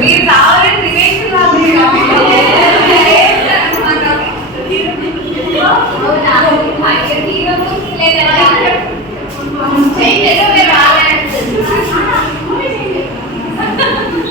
మీరు కావాలని relation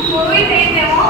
movie చేయండేమో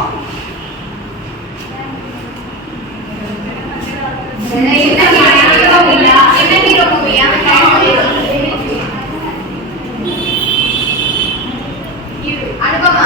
Anupama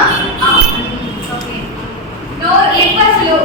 no లింపస్లో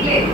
లేదు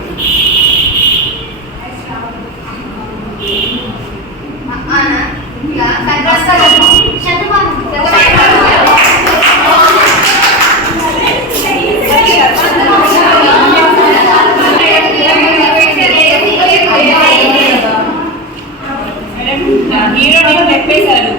హీరో నేమ్ చెప్పేశారు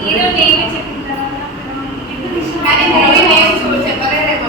హీరో నేమ్ చెప్పిన తర్వాత కానీ మూవీ నేమ్ చెప్పలేదేమో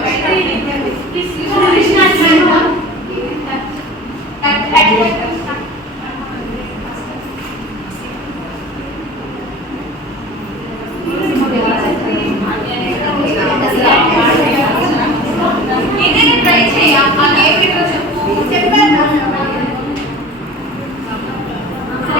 ఏదైనా ట్రై చేయ ఆ నేమ్ ఏంటో చెప్పు చెప్పాను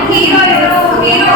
హీరో హీరో హీరో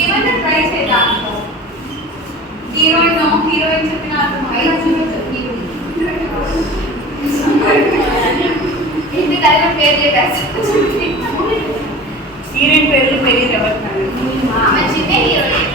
ఏమైనా ట్రై చేద్దాం హీరోయిన్ హీరోయిన్ చెప్పిన ఇంటి కలిగిన పేరు చెప్పేసి హీరోయిన్ పేర్లు తెలియదు ఎవరు ఆమె చిన్న హీరోయిన్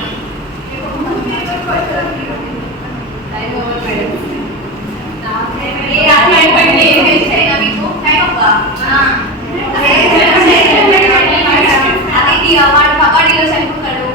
వాడు కబడ్డీలో చనిపోతాడు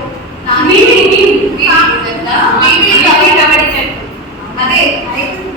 అదే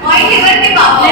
పాయింట్ ఎవరిది బాబు